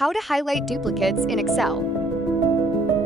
How to highlight duplicates in Excel.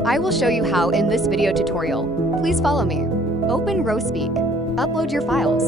I will show you how in this video tutorial. Please follow me. Open RowSpeak. Upload your files.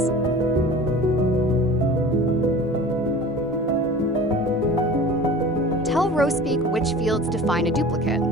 Tell RowSpeak which fields define a duplicate.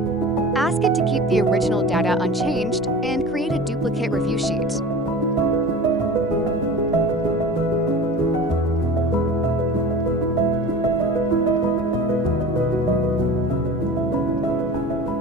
Ask it to keep the original data unchanged and create a duplicate review sheet.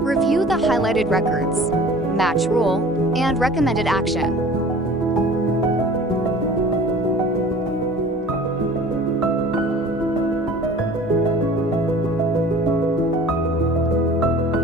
Review the highlighted records, match rule, and recommended action.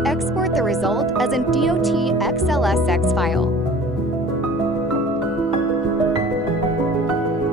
Export the result as a .xlsx file.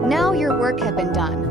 Now your work has been done.